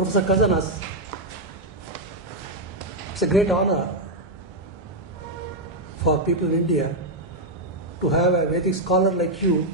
Professor Kazanas, it's a great honor for people in India to have a Vedic scholar like you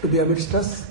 to be amidst us.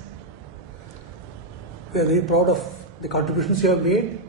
We are very proud of the contributions you have made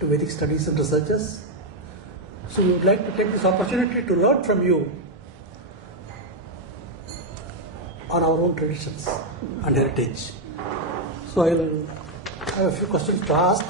to Vedic studies and researches. So we would like to take this opportunity to learn from you on our own traditions and heritage. So I will have a few questions to ask.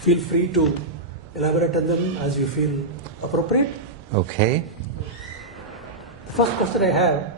Feel free to elaborate on them as you feel appropriate. Okay. The first question I have,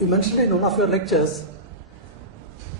you mentioned in one of your lectures,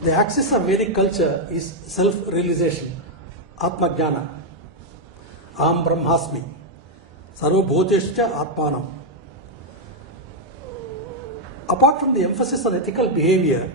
the axis of Vedic culture is self-realization, Atma Jnana, Aham Brahmasmi, Sarva Bhutescha Atmanam. Apart from the emphasis on ethical behavior,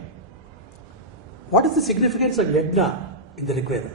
what is the significance of yajna in the Rig Veda?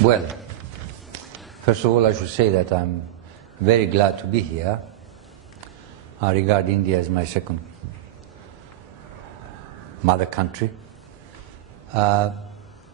Well, first of all, I should say that I'm very glad to be here. I regard India as my second mother country. And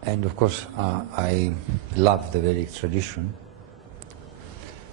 of course, I love the Vedic tradition,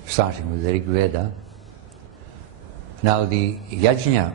starting with the Rig Veda. Now, the yajna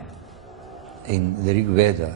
in the Rig Veda,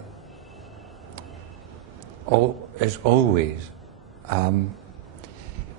as always,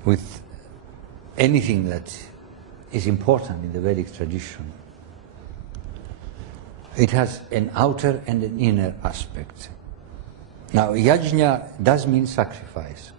with anything that is important in the Vedic tradition, it has an outer and an inner aspect. Now, yajna does mean sacrifice,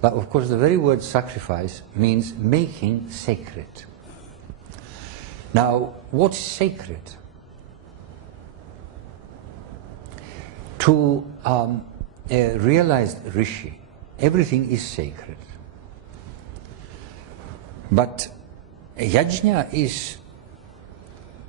but of course the very word sacrifice means making sacred. Now, what's sacred? To a realized rishi, everything is sacred. But yajna is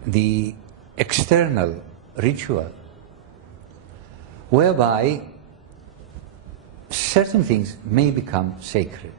the external ritual whereby certain things may become sacred.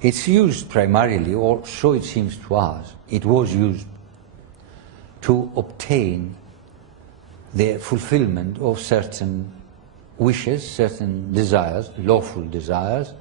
It's used primarily, or so it seems to us, it was used to obtain the fulfillment of certain wishes, certain desires, lawful desires,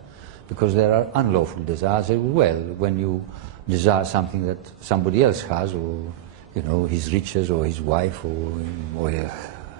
because there are unlawful desires as well. When you desire something that somebody else has, or you know, his riches, or his wife, or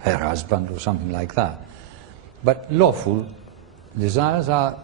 her husband, or something like that. But lawful desires are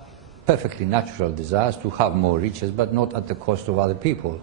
perfectly natural desires to have more riches, but not at the cost of other people.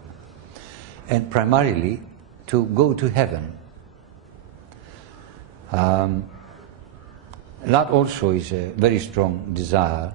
And primarily to go to heaven. That also is a very strong desire,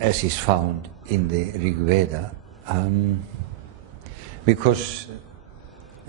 as is found in the Rig Veda, because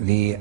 the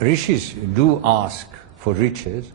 rishis do ask for riches,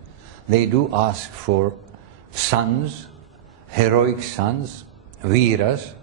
they do ask for sons, heroic sons, viras,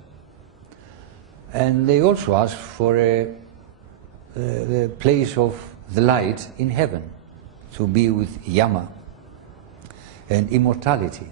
and they also ask for the place of the light in heaven, to be with Yama and immortality.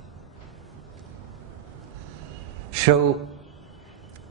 So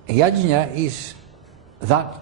yajna is that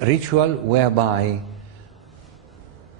ritual whereby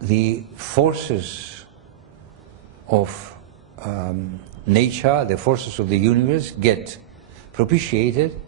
the forces of nature, the forces of the universe get propitiated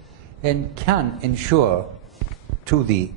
and can ensure to the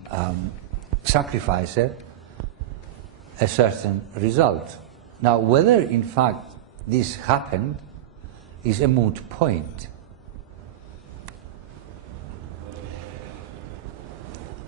sacrificer a certain result. Now, whether in fact this happened is a moot point.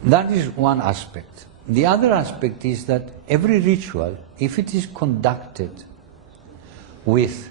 That is one aspect. The other aspect is that every ritual, if it is conducted with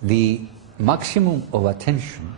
the maximum of attention,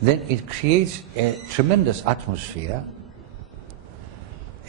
then it creates a tremendous atmosphere,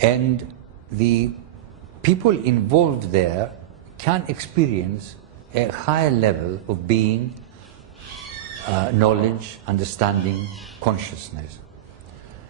and the people involved there can experience a higher level of being, knowledge, understanding, consciousness.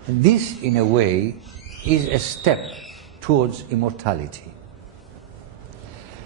And this, in a way, is a step towards immortality.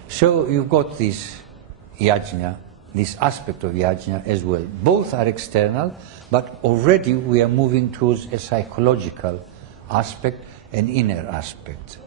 So you've got this yajna, this aspect of yajna as well. Both are external, but already we are moving towards a psychological aspect, an inner aspect.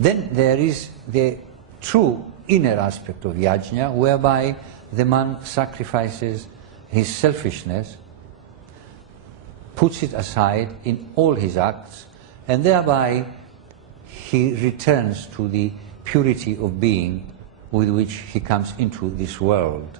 Then there is the true inner aspect of yajna, whereby the man sacrifices his selfishness, puts it aside in all his acts, and thereby he returns to the purity of being with which he comes into this world.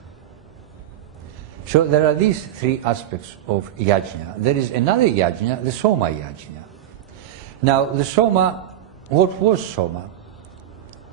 So there are these three aspects of yajna. There is another yajna, the soma yajna. Now the soma, what was soma?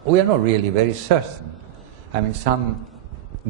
We are not really very certain. I mean, some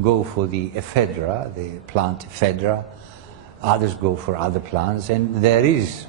go for the ephedra, the plant ephedra, others go for other plants, and there is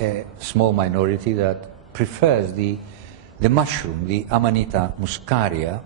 a small minority that prefers the mushroom, the Amanita muscaria.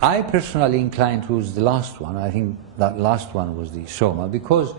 I personally incline towards the last one. I think that last one was the soma, because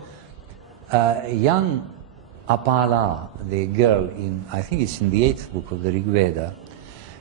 young Apala, the girl in, I think it's in the 8th book of the Rig Veda,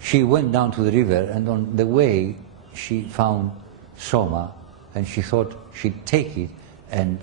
she went down to the river, and on the way she found soma, and she thought she'd take it and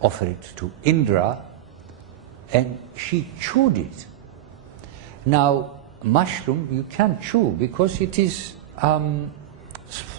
offer it to Indra, and she chewed it. Now, mushroom you can't chew because it is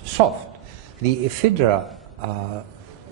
soft. The ephedra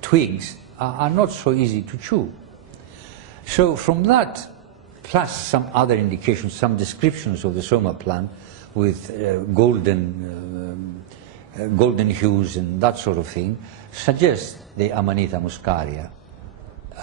twigs are not so easy to chew. So from that, plus some other indications, some descriptions of the soma plant with golden hues and that sort of thing, suggest the Amanita muscaria.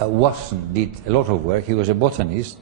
Watson did a lot of work. He was a botanist,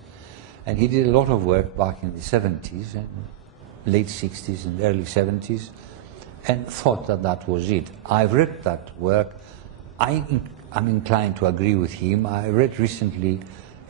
and he did a lot of work back in the 70s and late 60s and early 70s, and thought that that was it. I've read that work. I'm inclined to agree with him. I read recently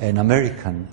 an American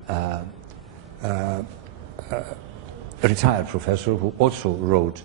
retired professor who also wrote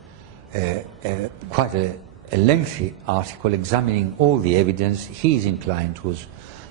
quite a lengthy article examining all the evidence. He's inclined towards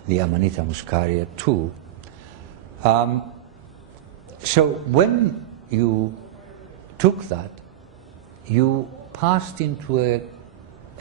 the Amanita muscaria too. So when you took that, you passed into a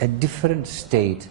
different state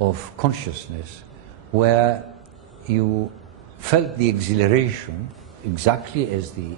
of consciousness where you felt the exhilaration exactly as the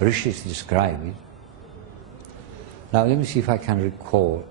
rishis describe it. Now let me see if I can recall.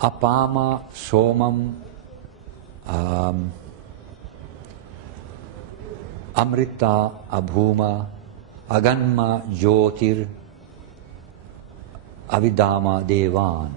Apama, somam, amrita, abhuma, aganma, jyotir, avidama, devan,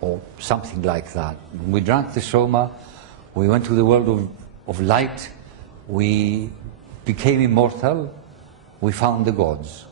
or something like that. We drank the soma, we went to the world of light, we became immortal, we found the gods.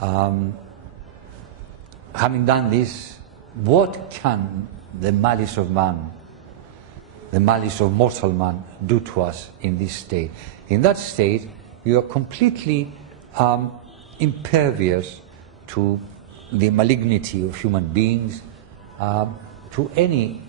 Having done this, what can the malice of man, the malice of mortal man, do to us in this state? In that state, you are completely impervious to the malignity of human beings, to any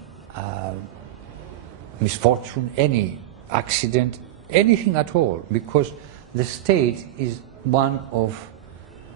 misfortune, any accident, anything at all, because the state is one of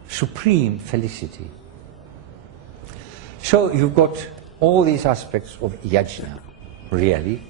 supreme felicity. So you've got all these aspects of yajna, really,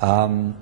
and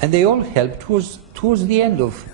they all help towards the end of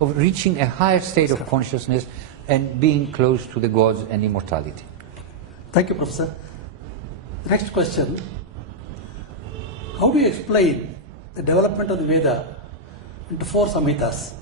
reaching a higher state of consciousness and being close to the gods and immortality. Thank you, Professor. Next question. How do you explain the development of the Veda into 4 samhitas?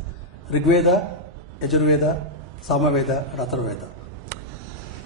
Rig Veda, Yajurveda, Samaveda, and Atharvaveda.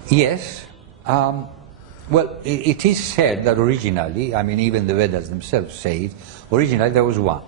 Yes. Well, it is said that originally, I mean, even the Vedas themselves say it, originally there was one.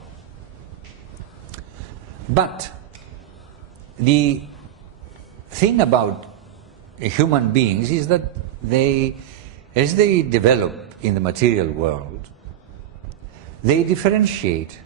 But the thing about human beings is that as they develop in the material world, they differentiate.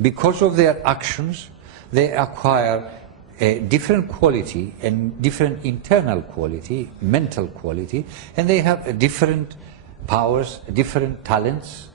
Because of their actions, they acquire a different quality and different internal quality, mental quality, and they have different powers, different talents.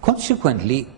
Consequently,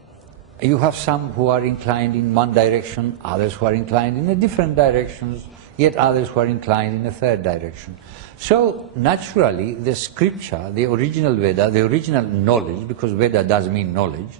you have some who are inclined in one direction, others who are inclined in a different directions, yet others who are inclined in a third direction. So naturally, the scripture, the original Veda, the original knowledge, because Veda does mean knowledge,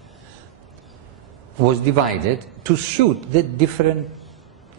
was divided to suit the different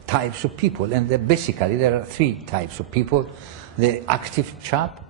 types of people. And basically there are three types of people: the active chap,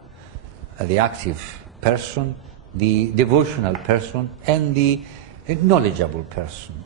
the active person, the devotional person, and the knowledgeable person,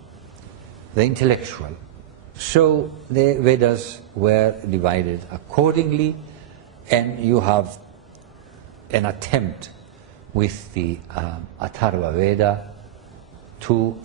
the intellectual. So the Vedas were divided accordingly, and you have an attempt with the Atharva Veda to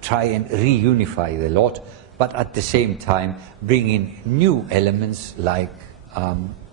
try and reunify the lot, but at the same time bring in new elements like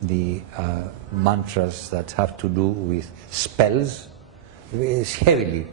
the mantras that have to do with spells. It's heavily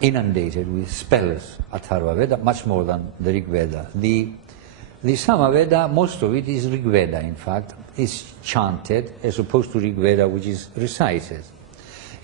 inundated with spells, Atharva Veda, much more than the Rig Veda. The Sama Veda, most of it is Rig Veda, in fact. It's chanted as opposed to Rig Veda, which is recited.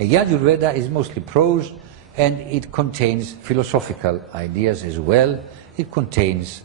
Yajur Veda is mostly prose, and it contains philosophical ideas as well. It contains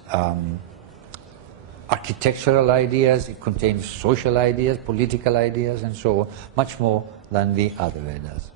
architectural ideas, it contains social ideas, political ideas, and so on, much more than the other Vedas.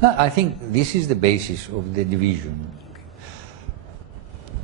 Now, I think this is the basis of the division.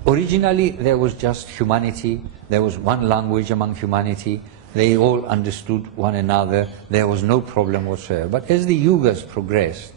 Originally, there was just humanity, there was one language among humanity, they all understood one another, there was no problem whatsoever. But as the yugas progressed,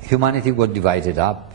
humanity got divided up,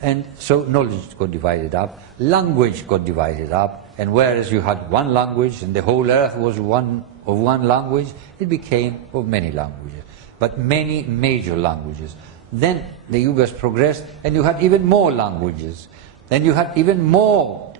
and so knowledge got divided up, language got divided up, and whereas you had one language and the whole earth was one language, it became of many languages, but many major languages. Then the yugas progressed, and you had even more languages, then you had even more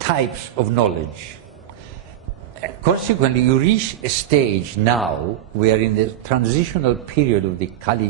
types of knowledge. Consequently, you reach a stage now, we are in the transitional period of the Kali,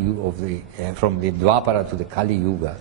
from the Dwapara to the Kali Yuga,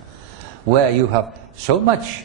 where you have so much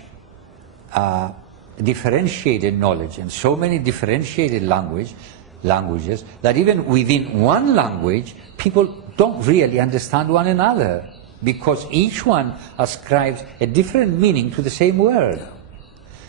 differentiated knowledge and so many differentiated languages that even within one language, people don't really understand one another, because each one ascribes a different meaning to the same word.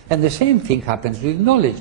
And the same thing happens with knowledge.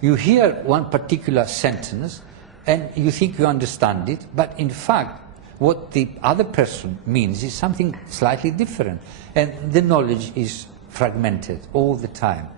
You hear one particular sentence and you think you understand it, but in fact what the other person means is something slightly different, and the knowledge is fragmented all the time.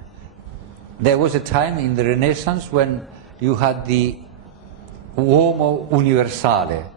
There was a time in the Renaissance when you had the uomo universale.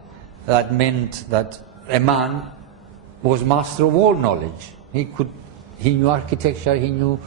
That meant that a man was master of all knowledge. He knew architecture, he knew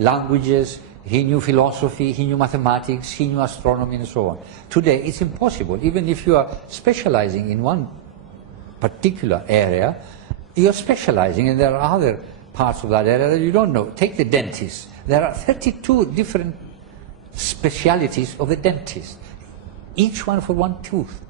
languages, he knew philosophy, he knew mathematics, he knew astronomy, and so on. Today it's impossible. Even if you are specializing in one particular area, you are specializing, and there are other parts of that area that you don't know. Take the dentist. There are 32 different specialities of a dentist, each one for one tooth.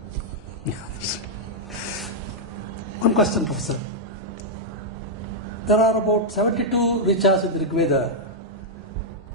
One question, Professor. There are about 72 richas in the Rig Veda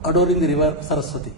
adoring the river Saraswati.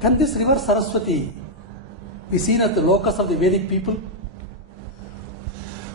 Can this river Saraswati be seen as the locus of the Vedic people?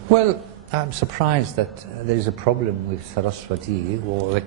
Well, I'm surprised that there is a problem with Saraswati, or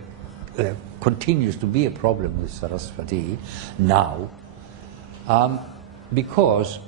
there continues to be a problem with Saraswati now, because,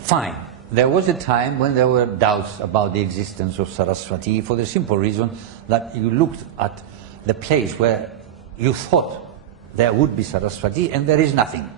fine, there was a time when there were doubts about the existence of Saraswati, for the simple reason that you looked at the place where you thought there would be Saraswati and there is nothing.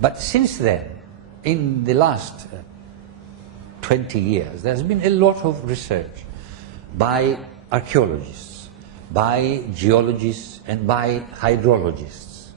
But since then, in the last 20 years, there's been a lot of research by archaeologists, by geologists, and by hydrologists,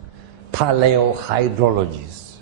paleohydrologists.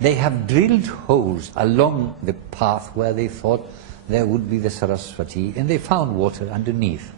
They have drilled holes along the path where they thought there would be the Saraswati, and they found water underneath.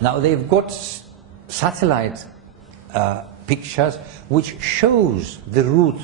Now they've got satellite pictures which shows the route,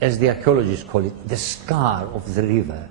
as the archaeologists call it, the scar of the river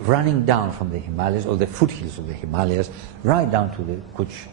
running down from the Himalayas, or the foothills of the Himalayas, right down to the Kutch,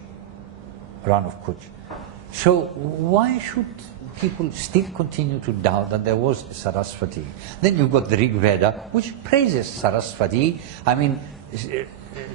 Run of Kutch. So why should people still continue to doubt that there was Saraswati? Then you've got the Rig Veda, which praises Saraswati. I mean,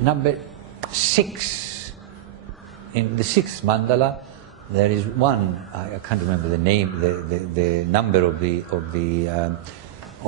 number 6, in the 6th mandala, there is one, I can't remember the name, the number of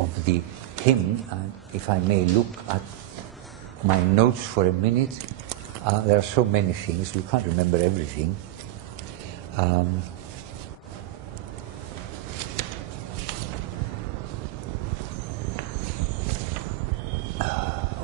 of the hymn, and if I may look at my notes for a minute, there are so many things, you can't remember everything.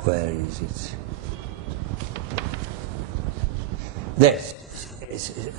Where is it? There's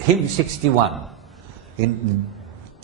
hymn 61. In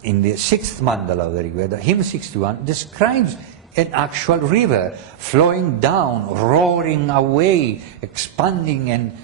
the 6th mandala of the Rig Veda, hymn 61 describes an actual river flowing down, roaring away, expanding and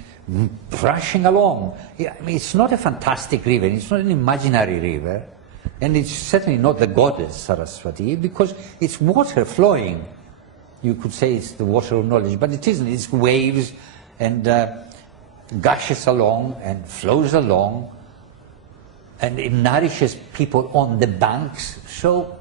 rushing along. I mean, it's not a fantastic river, it's not an imaginary river, and it's certainly not the goddess Saraswati, because it's water flowing. You could say it's the water of knowledge, but it isn't. It's waves and gushes along and flows along, and it nourishes people on the banks. So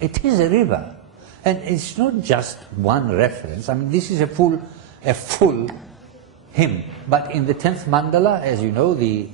it is a river, and it's not just one reference. I mean, this is a full hymn. But in the 10th mandala, as you know, the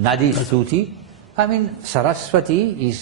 Nadi Stuti, I mean, Saraswati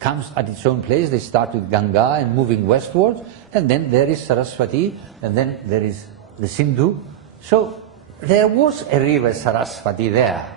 comes at its own place. They start with Ganga and moving westwards, and then there is Saraswati, and then there is the Sindhu. So there was a river Saraswati there.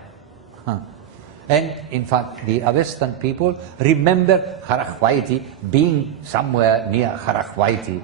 And in fact, the Avestan people remember Harahvaiti being somewhere near Harahvaiti,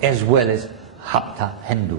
as well as Hapta Hindu.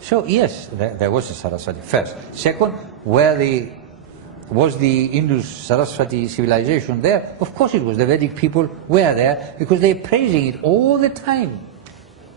So yes, there was a Saraswati first. Second, was the Indus Saraswati civilization there? Of course it was. The Vedic people were there because they're praising it all the time.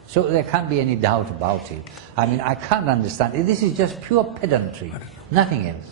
So there can't be any doubt about it. I mean, I can't understand. This is just pure pedantry, nothing else.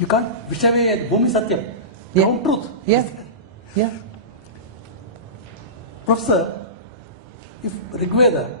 You can't wish away Bhumi Satyam, ground truth. Yeah, yeah. Professor, if Rig Veda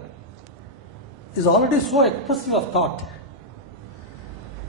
is already so expressive of thought,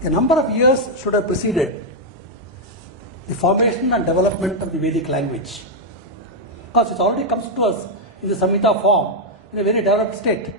a number of years should have preceded the formation and development of the Vedic language, because it already comes to us in the Samhita form in a very developed state.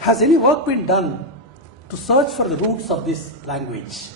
Has any work been done to search for the roots of this language?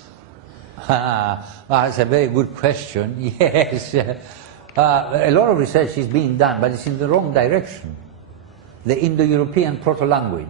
That's a very good question. Yes, a lot of research is being done, but it's in the wrong direction. The Indo-European proto-language.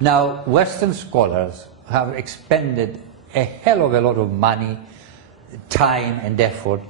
Now, Western scholars have expended a hell of a lot of money, time and effort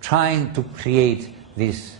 trying to create this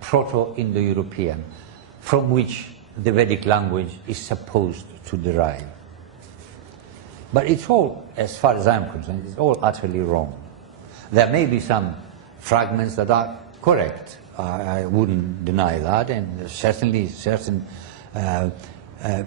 proto-Indo-European from which the Vedic language is supposed to derive. But it's all, as far as I'm concerned, it's all utterly wrong. There may be some fragments that are correct. I wouldn't deny that, and certainly certain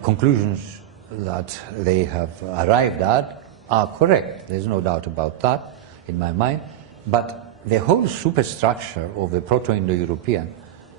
conclusions that they have arrived at are correct. There's no doubt about that in my mind. But the whole superstructure of the Proto-Indo-European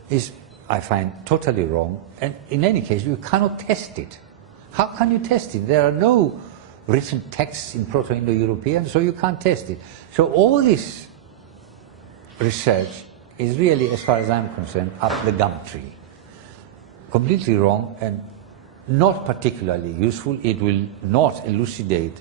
is, I find, totally wrong. And in any case, you cannot test it. How can you test it? There are no written texts in Proto-Indo-European, so you can't test it. So all this research is really, as far as I'm concerned, up the gum tree. Completely wrong and not particularly useful. It will not elucidate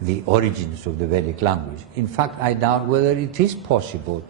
the origins of the Vedic language. In fact, I doubt whether it is possible,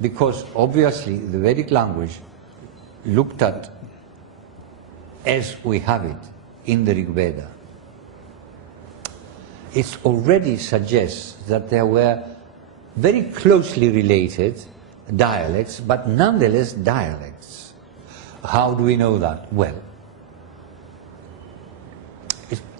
because obviously the Vedic language, looked at as we have it in the Rig Veda, it already suggests that there were very closely related dialects, but nonetheless dialects. How do we know that? Well,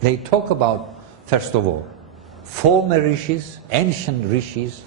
they talk about, first of all, former rishis, ancient rishis,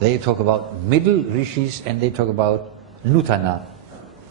they talk about middle rishis, and they talk about nutana,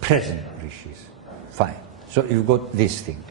present rishis. Fine. So you've got this thing.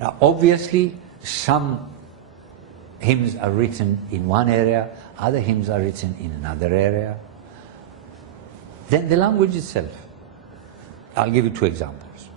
Now obviously some hymns are written in one area, other hymns are written in another area. Then the language itself. I'll give you two examples.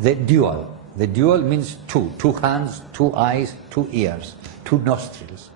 The dual. The dual means two. Two hands, two eyes, two ears, two nostrils,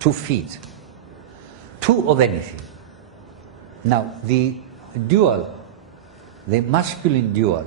2 feet. Two of anything. Now the dual, the masculine dual,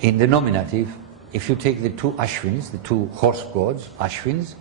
in the nominative, if you take the 2 Ashwins, the 2 horse gods, Ashwins,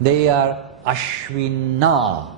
they are Ashwina.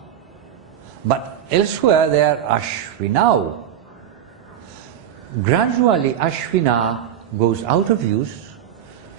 But elsewhere they are Ashvinau. Gradually Ashvina goes out of use,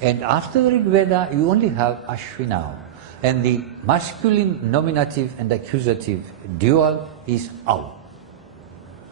and after the Rig Veda you only have Ashvinau. And the masculine nominative and accusative dual is Au.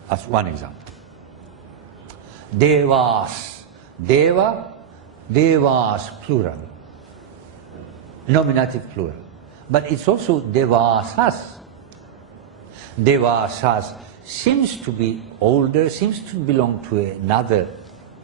That's one example. Devas. Deva, Devas plural. Nominative plural. But it's also Devasas. Devasas seems to be older, seems to belong to another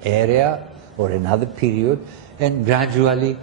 area or another period, and gradually,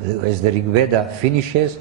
as the Rig Veda finishes,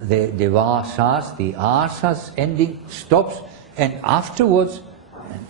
the Devasas, the Asas ending stops, and afterwards,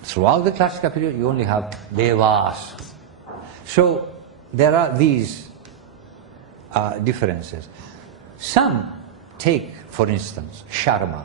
throughout the classical period, you only have Devas. So there are these differences. Some take, for instance, Sharma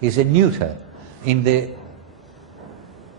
is a neuter. In the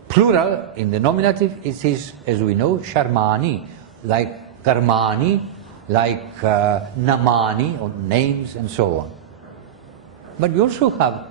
plural, in the nominative, it is, as we know, Sharmani, like Karmani, like Namani, or names, and so on. But you also have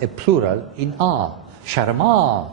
a plural in A, Sharma,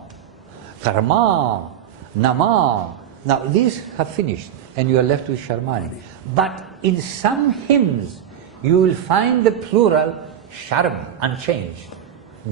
Karma, Nama. Now these have finished, and you are left with Sharmani. But in some hymns, you will find the plural Sharm unchanged,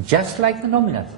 just like the nominative.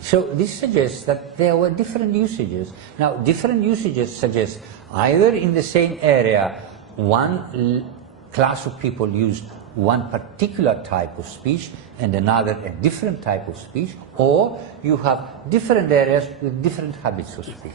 So this suggests that there were different usages. Now different usages suggest either in the same area one class of people used one particular type of speech and another a different type of speech, or you have different areas with different habits of speech.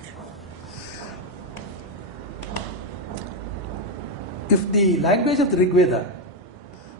If the language of the Rig Veda,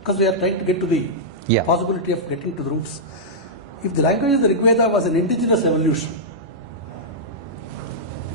because we are trying to get to the possibility of getting to the roots, if the language of the Rig Veda was an indigenous evolution,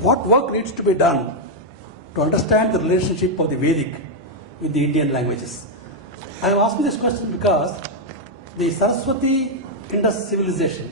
what work needs to be done to understand the relationship of the Vedic with the Indian languages? I am asking this question because the Saraswati Indus civilization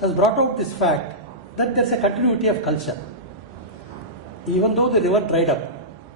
has brought out this fact that there is a continuity of culture. Even though the river dried up,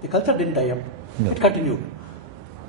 the culture didn't die up, it continued.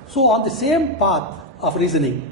So on the same path of reasoning,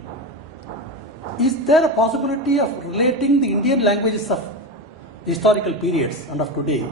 is there a possibility of relating the Indian languages of the historical periods and of today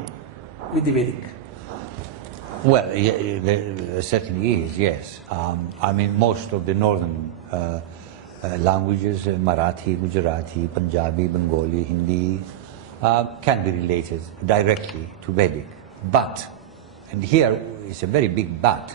with the Vedic? Well, there certainly is, yes. I mean, most of the northern languages, Marathi, Gujarati, Punjabi, Bengali, Hindi, can be related directly to Vedic. But, and here is a very big but,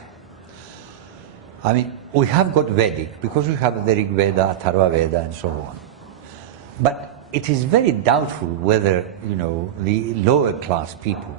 I mean, we have got Vedic because we have the Rig Veda, Atharva Veda, and so on. But it is very doubtful whether, you know, the lower class people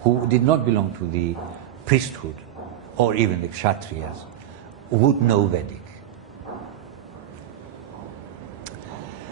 who did not belong to the priesthood or even the Kshatriyas would know Vedic.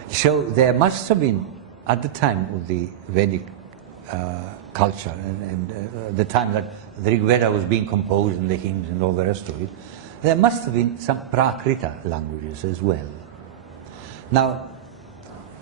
So there must have been, at the time of the Vedic culture and the time that the Rig Veda was being composed and the hymns and all the rest of it, there must have been some Prakrita languages as well. Now,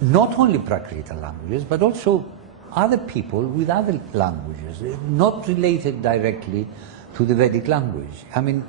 not only Prakrita languages, but also other people with other languages, not related directly to the Vedic language. I mean,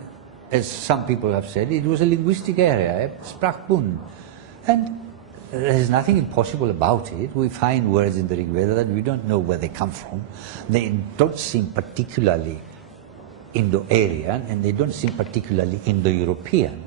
as some people have said, it was a linguistic area, Sprachbund. And there's nothing impossible about it. We find words in the Rig Veda that we don't know where they come from. They don't seem particularly Indo-Aryan, and they don't seem particularly Indo-European.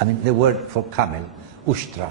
I mean, the word for camel, Ushtra,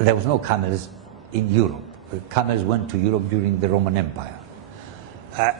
there was no camels in Europe. Camels went to Europe during the Roman Empire.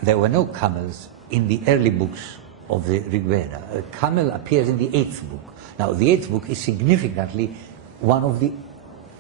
There were no camels in the early books of the Rig Veda. A camel appears in the 8th book. Now, the 8th book is significantly one of the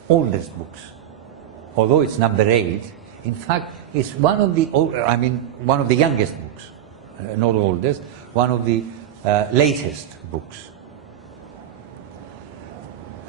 oldest books. Although it's number 8, in fact, it's one of the one of the youngest books, not oldest, one of the latest books.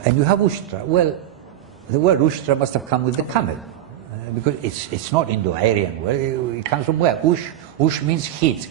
And you have Ushtra. Well, the word Ushtra must have come with the camel, because it's not Indo-Aryan word. It comes from where? Ush means heat,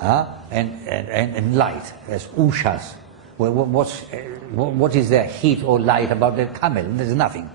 and light, as Ushas. Well, what is there heat or light about the camel? There's nothing.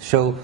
So,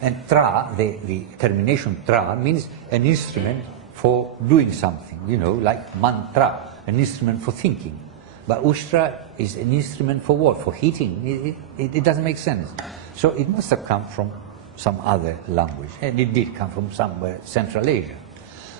and tra, the termination tra, means an instrument for doing something, you know, like mantra, an instrument for thinking. But Ushtra is an instrument for what? For heating. It doesn't make sense. So it must have come from some other language, and it did come from somewhere Central Asia.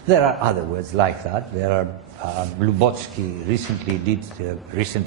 There are other words like that. There are Lubotsky recently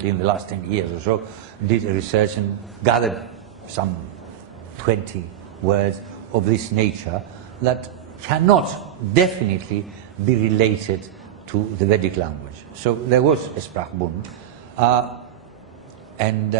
in the last 10 years or so, did a research and gathered some 20 words of this nature that cannot definitely be related to the Vedic language. So there was a Sprachbund, and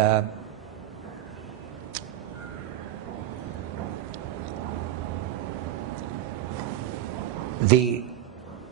the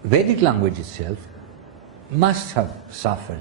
Vedic language itself must have suffered,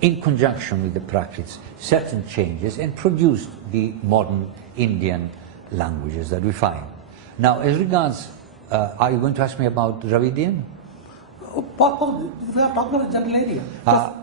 in conjunction with the Prakrits, certain changes and produced the modern Indian languages that we find. Now, as regards, are you going to ask me about Dravidian? We are talking about the general area.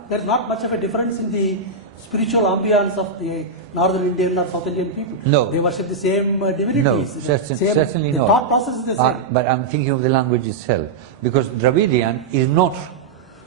There's not much of a difference in the spiritual ambience of the northern Indian or south Indian people. No. They worship the same divinities. No, certainly not. The thought process is the same. But I'm thinking of the language itself, because Dravidian is not,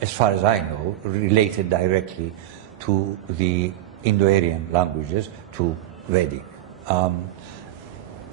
as far as I know, related directly to the Indo-Aryan languages, to Vedic.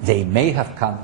They may have come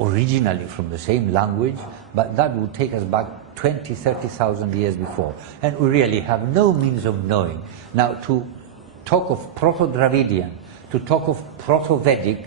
originally from the same language, but that would take us back 20, 30,000 years before. And we really have no means of knowing. Now, to talk of Proto-Dravidian, to talk of Proto-Vedic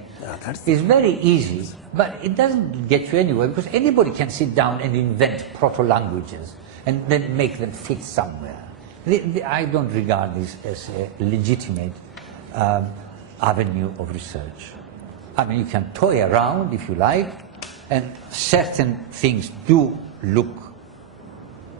is very easy, but it doesn't get you anywhere, because anybody can sit down and invent proto-languages and then make them fit somewhere. I don't regard this as a legitimate avenue of research. I mean, you can toy around if you like, and certain things do look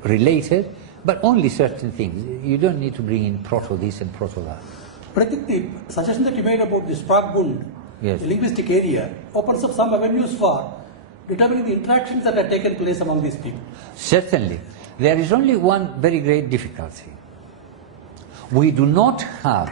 related, but only certain things. You don't need to bring in proto this and proto that. But I think the suggestion that you made about the Sprachbund, Yes. the linguistic area, opens up some avenues for determining the interactions that have taken place among these people. Certainly. There is only one very great difficulty. We do not have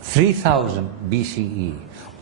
3000 BCE,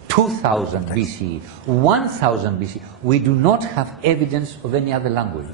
2000 BCE, 1000 BCE. We do not have evidence of any other language.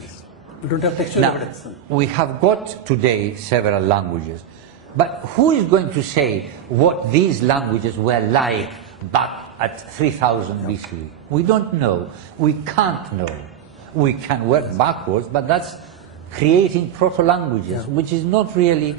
We don't have textual Now, evidence. we have got today several languages, but who is going to say what these languages were like back at 3000 BCE? We don't know. We can't know. We can work backwards, but that's creating proto-languages, which is not really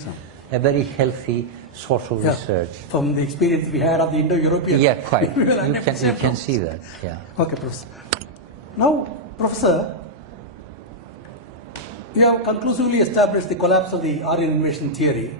a very healthy sort of research. From the experience we had of the Indo-European. Yeah, quite. we will You can see that. Yeah. Okay, Professor. Now, Professor, you have conclusively established the collapse of the Aryan invasion theory.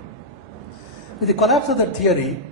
With the collapse of that theory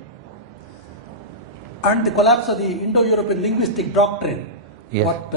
and the collapse of the Indo-European linguistic doctrine, Yes. what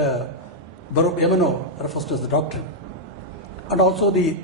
Baruch Yamano refers to as the doctrine, and also the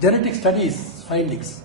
genetic studies findings,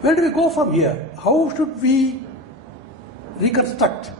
where do we go from here? How should we reconstruct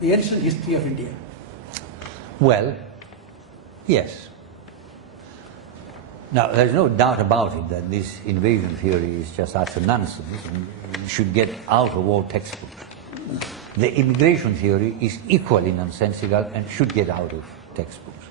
the ancient history of India? Well, yes. Now, there's no doubt about it that this invasion theory is just utter nonsense and should get out of all textbooks. The immigration theory is equally nonsensical and should get out of textbooks.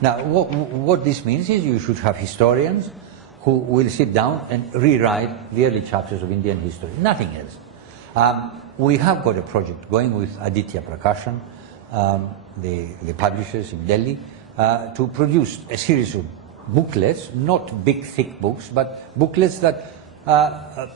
Now, what this means is you should have historians who will sit down and rewrite the early chapters of Indian history, nothing else. We have got a project going with Aditya Prakashan, the publishers in Delhi, to produce a series of booklets, not big thick books, but booklets that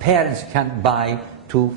parents can buy to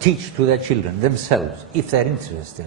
teach to their children themselves, if they're interested.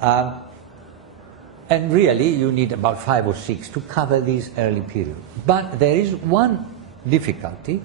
And really, you need about 5 or 6 to cover these early periods. But there is one difficulty.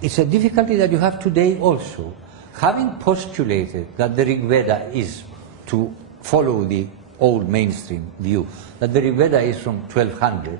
It's a difficulty that you have today also. Having postulated that the Rig Veda is, to follow the old mainstream view, that the Rig Veda is from 1200,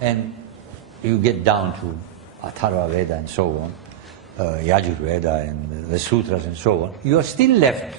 and you get down to Atharva Veda and so on, Yajur Veda and the sutras and so on, you are still left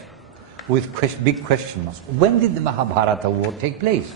with big question marks. When did the Mahabharata war take place?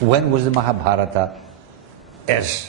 When was the Mahabharata as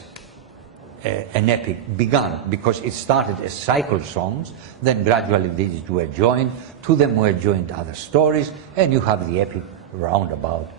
an epic begun? Because it started as cycle songs, then gradually these were joined, to them were joined other stories, and you have the epic round about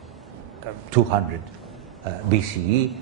200 BCE,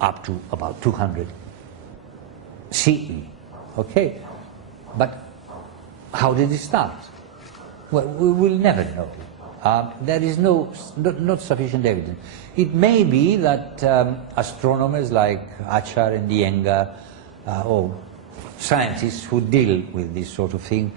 up to about 200 CE. Okay, but how did it start? Well, we will never know. There is not sufficient evidence. It may be that astronomers like Achar and Iyengar, or scientists who deal with this sort of thing,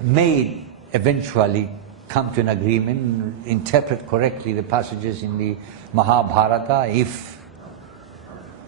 may eventually come to an agreement, interpret correctly the passages in the Mahabharata. If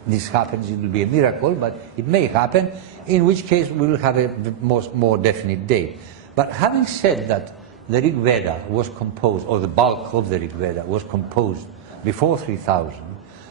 this happens, it will be a miracle, but it may happen, in which case we will have a more definite date. But having said that, the Rig Veda was composed, or the bulk of the Rig Veda was composed before 3000,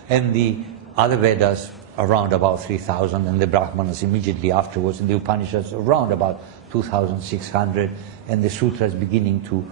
and the other Vedas around about 3000, and the Brahmanas immediately afterwards, and the Upanishads around about 2600, and the sutras beginning to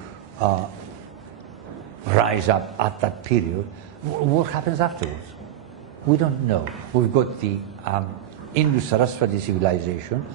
rise up at that period. What happens afterwards? We don't know. We've got the Indus-Saraswati civilization,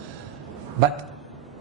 but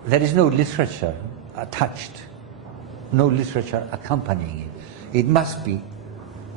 there is no literature attached, no literature accompanying it. It must be,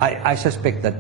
I suspect that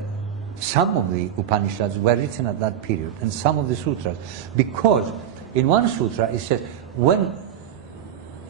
some of the Upanishads were written at that period, and some of the sutras, because in one sutra it says, when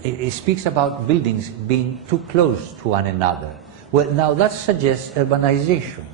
it speaks about buildings being too close to one another. Well, now that suggests urbanization.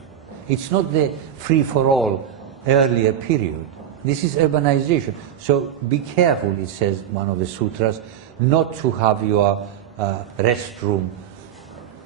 It's not the free-for-all earlier period. This is urbanization. So be careful, it says one of the sutras, not to have your restroom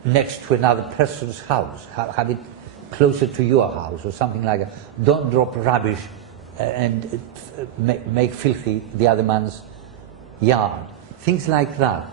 next to another person's house. Have it closer to your house or something like that. Don't drop rubbish and make filthy the other man's yard. Things like that,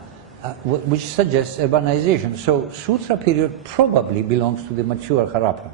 which suggests urbanization. So Sutra period probably belongs to the mature Harappan.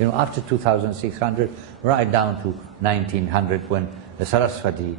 You know, after 2600, right down to 1900, when the Saraswati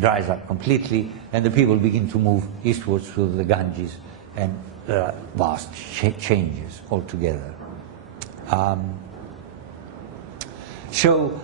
dries up completely and the people begin to move eastwards through the Ganges, and there are vast changes altogether. So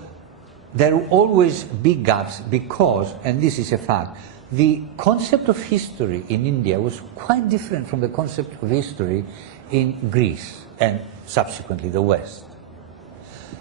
there will always be gaps because, and this is a fact, the concept of history in India was quite different from the concept of history in Greece and subsequently the West.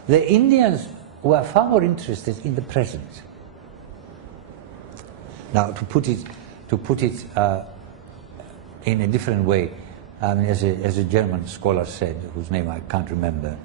The Indians were far more interested in the present. Now, to put it in a different way, I mean, as a German scholar said, whose name I can't remember,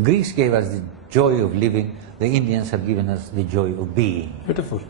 Greece gave us the joy of living, the Indians have given us the joy of being. Beautiful.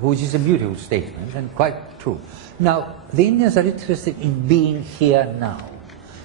Which is a beautiful statement and quite true. Now, the Indians are interested in being here now.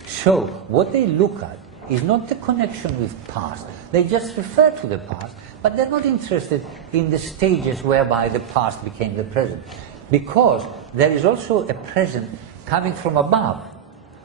So, what they look at is not the connection with past. They just refer to the past, but they're not interested in the stages whereby the past became the present. Because there is also a present coming from above,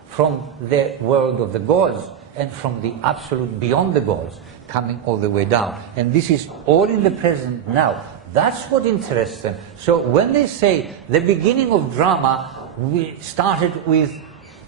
from the world of the gods and from the absolute beyond the gods, coming all the way down. And this is all in the present now. That's what interests them. So when they say the beginning of drama, we started with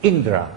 Indra,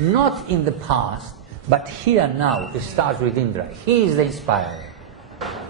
not in the past, but here now, it starts with Indra. He is the inspirer.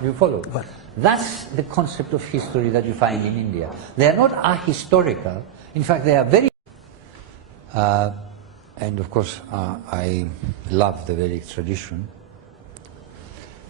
You follow? But that's the concept of history that you find in India. They are not ahistorical. In fact, they are very... and of course, I love the Vedic tradition,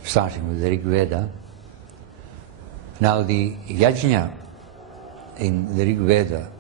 starting with the Rig Veda. Now, the yajna in the Rig Veda,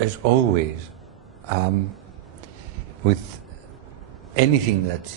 as always, with anything that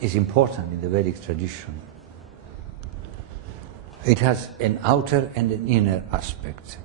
is important in the Vedic tradition, it has an outer and an inner aspect.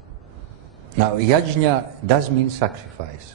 Now, yajna does mean sacrifice,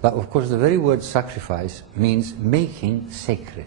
but of course the very word sacrifice means making sacred.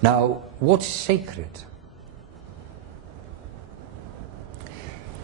Now, what's sacred?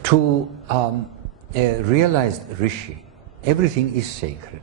To a realized rishi, everything is sacred.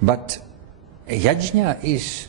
But yajna is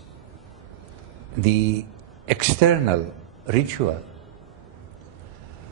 the external ritual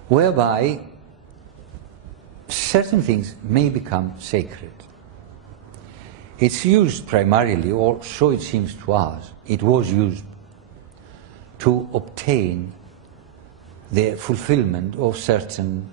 whereby certain things may become sacred. It's used primarily, or so it seems to us, it was used to obtain the fulfillment of certain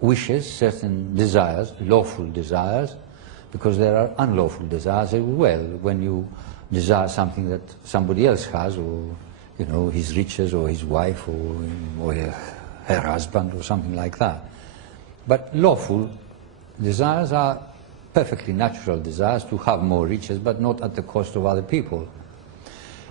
wishes, certain desires, lawful desires. because there are unlawful desires as well. When you desire something that somebody else has, or you know, his riches, or his wife, or her husband, or something like that. But lawful desires are perfectly natural desires to have more riches, but not at the cost of other people.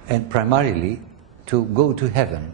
And primarily to go to heaven.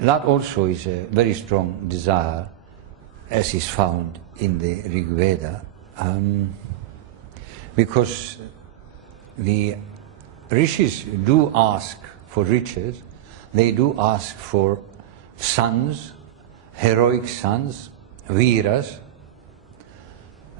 That also is a very strong desire, as is found in the Rig Veda, because the rishis do ask for riches, they do ask for sons, heroic sons, viras,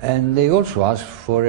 and they also ask for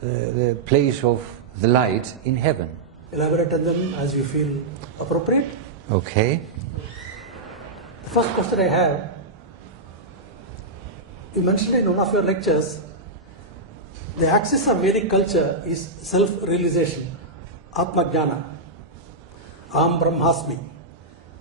the place of the light in heaven. Elaborate on them as you feel appropriate. Okay. The first question I have, you mentioned in one of your lectures, the axis of Vedic culture is self-realization, Atma-jnana, Aham Brahmasmi,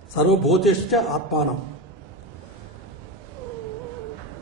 Sarva Bhuteshu cha Atmanam.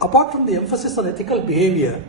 Apart from the emphasis on ethical behavior,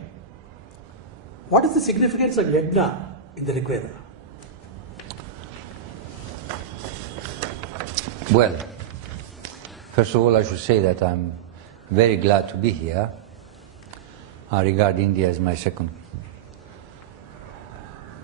what is the significance of yajna in the Rig Veda? Well, first of all, I should say that I'm very glad to be here. I regard India as my second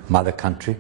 mother country.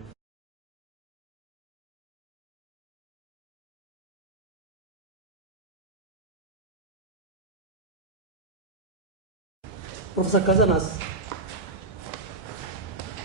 Professor Kazanas,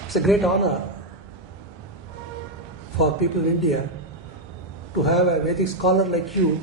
it's a great honor for people in India to have a Vedic scholar like you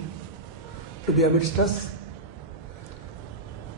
to be amidst us.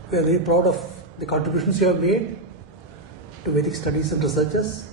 We are very proud of the contributions you have made to Vedic studies and researches.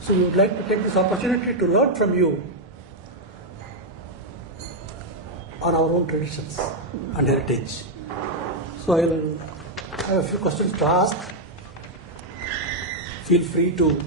So we would like to take this opportunity to learn from you on our own traditions and heritage. So I will have a few questions to ask. Feel free to